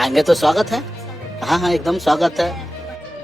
आएंगे तो स्वागत है। हाँ हाँ, एकदम स्वागत है।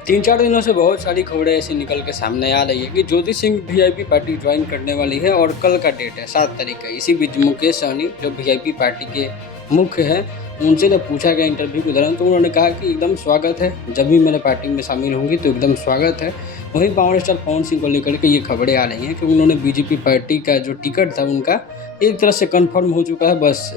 3-4 दिनों से बहुत सारी खबरें ऐसी निकल के सामने आ रही है कि Jyoti Singh VIP party join करने वाली है और कल का डेट है 7 तारीख का। इसी बीच मुकेश सहनी जो वीआईपी पार्टी के मुख्य हैं, उनसे जब पूछा गया इंटरव्यू के दौरान तो उन्होंने कहा कि एकदम स्वागत है, जब भी मेरे पार्टी में शामिल होंगी तो एकदम स्वागत है। वहीं पावर स्टार पवन सिंह को लेकर के ये खबरें आ रही हैं कि उन्होंने बीजेपी पार्टी का जो टिकट था उनका एक तरह से कन्फर्म हो चुका है, बस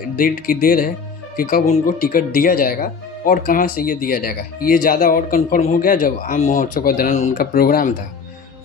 डेट की देर है कि कब उनको टिकट दिया जाएगा और कहाँ से ये दिया जाएगा। ये ज़्यादा और कंफर्म हो गया जब आम महोत्सव के दौरान उनका प्रोग्राम था।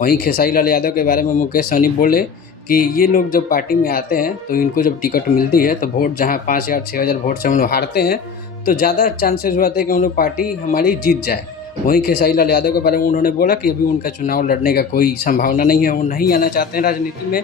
वहीं खेसारी लाल यादव के बारे में मुकेश सहनी बोले कि ये लोग जब पार्टी में आते हैं तो इनको जब टिकट मिलती है तो वोट जहाँ 5,000 6,000 वोट से हम लोग हारते हैं तो ज़्यादा चांसेस रहते हैं कि हम लोग पार्टी हमारी जीत जाए। वहीं खेसारी लाल यादव के बारे में उन्होंने बोला कि अभी उनका चुनाव लड़ने का कोई संभावना नहीं है, वो नहीं आना चाहते हैं राजनीति में।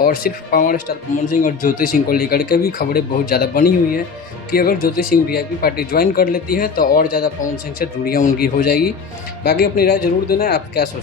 और सिर्फ पावर स्टार पवन सिंह और ज्योति सिंह को लेकर के भी खबरें बहुत ज़्यादा बनी हुई है कि अगर Jyoti Singh VIP party join कर लेती है तो और ज़्यादा पवन सिंह से दूरियां उनकी हो जाएगी। बाकी अपनी राय जरूर देना, आप क्या सोचते हैं।